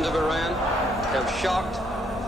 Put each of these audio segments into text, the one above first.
actions of Iran have shocked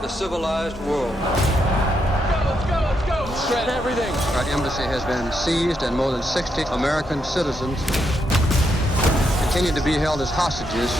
the civilized world. Let's go! Shred everything! Our embassy has been seized and more than 60 American citizens continue to be held as hostages.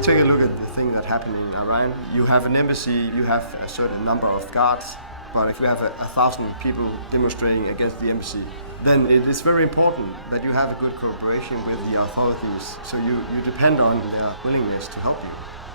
Take a look at the thing that happened in Iran. You have an embassy, you have a certain number of guards, but if you have 1,000 people demonstrating against the embassy, then it is very important that you have a good cooperation with the authorities, so you depend on their willingness to help you.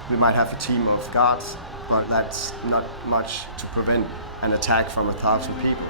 We might have a team of guards, but that's not much to prevent an attack from 1,000 people.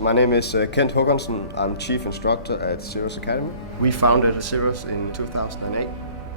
My name is Kent Haakonsson. I'm Chief Instructor at SIRAS Academy. We founded SIRAS in 2008,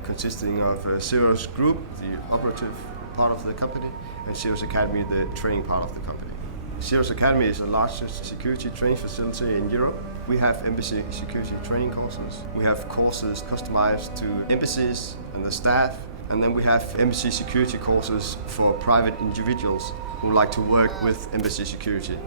consisting of SIRAS Group, the operative part of the company, and SIRAS Academy, the training part of the company. SIRAS Academy is the largest security training facility in Europe. We have embassy security training courses. We have courses customized to embassies and the staff, and then we have embassy security courses for private individuals who like to work with embassy security.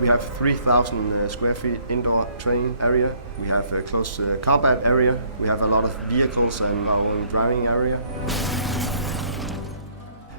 We have 3,000 square feet indoor training area. We have a close combat area. We have a lot of vehicles and our own driving area.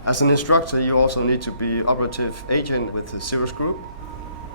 As an instructor, you also need to be operative agent with the SIRAS Group.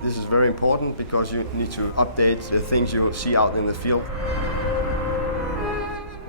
This is very important because you need to update the things you see out in the field.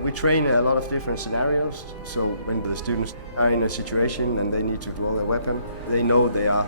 We train a lot of different scenarios, so when the students are in a situation and they need to draw their weapon, they know they are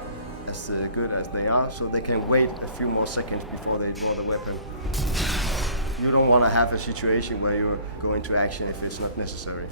as good as they are, so they can wait a few more seconds before they draw the weapon. You don't want to have a situation where you go into action if it's not necessary.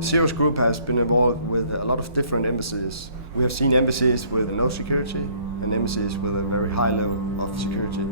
SIRAS Group has been involved with a lot of different embassies. We have seen embassies with no security and embassies with a very high level of security.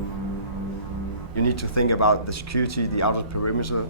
You need to think about the security, the outer perimeter.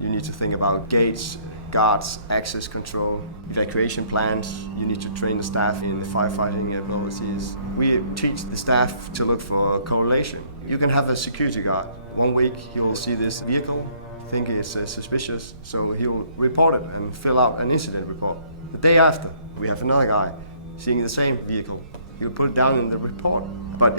You need to think about gates, guards, access control, evacuation plans. You need to train the staff in the firefighting abilities. We teach the staff to look for correlation. You can have a security guard. 1 week he will see this vehicle, think it's suspicious, so he will report it and fill out an incident report. The day after, we have another guy seeing the same vehicle. He'll put it down in the report. But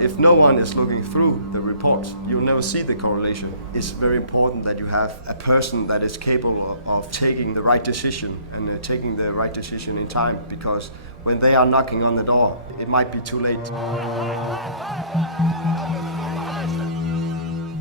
if no one is looking through the reports, you'll never see the correlation. It's very important that you have a person that is capable of taking the right decision and taking the right decision in time, because when they are knocking on the door, it might be too late.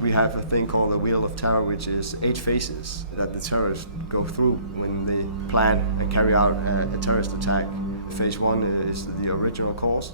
We have a thing called the Wheel of Terror, which is 8 phases that the terrorists go through when they plan and carry out a terrorist attack. Phase 1 is the original course,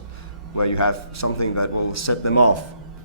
where you have something that will set them off.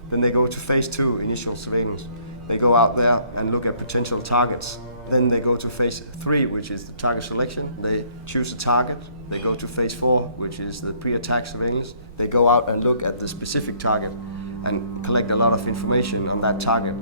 Then they go to phase 2, initial surveillance. They go out there and look at potential targets. Then they go to phase 3, which is the target selection. They choose a target. They go to phase 4, which is the pre-attack surveillance. They go out and look at the specific target and collect a lot of information on that target.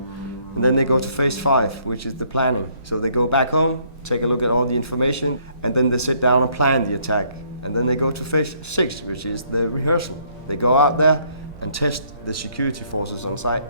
And then they go to phase 5, which is the planning. So they go back home, take a look at all the information, and then they sit down and plan the attack. And then they go to phase 6, which is the rehearsal. They go out there and test the security forces on site.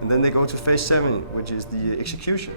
And then they go to phase 7, which is the execution.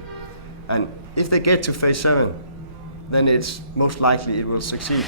And if they get to phase 7, then it's most likely it will succeed.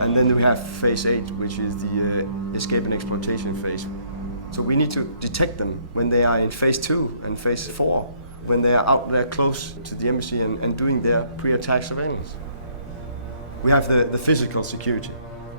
And then we have phase 8, which is the escape and exploitation phase. So we need to detect them when they are in phase 2 and phase 4, when they are out there close to the embassy and doing their pre-attack surveillance. We have the physical security,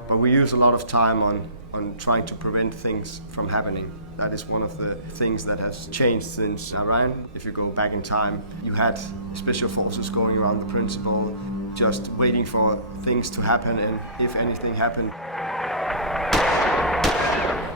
but we use a lot of time on trying to prevent things from happening. That is one of the things that has changed since Iran. If you go back in time, you had special forces going around the principal, just waiting for things to happen, and if anything happened,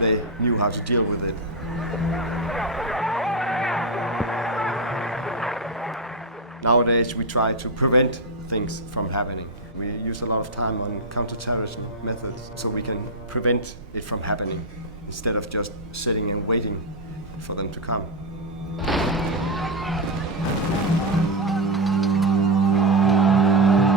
they knew how to deal with it. Nowadays, we try to prevent things from happening. We use a lot of time on counter-terrorism methods so we can prevent it from happening. instead of just sitting and waiting for them to come.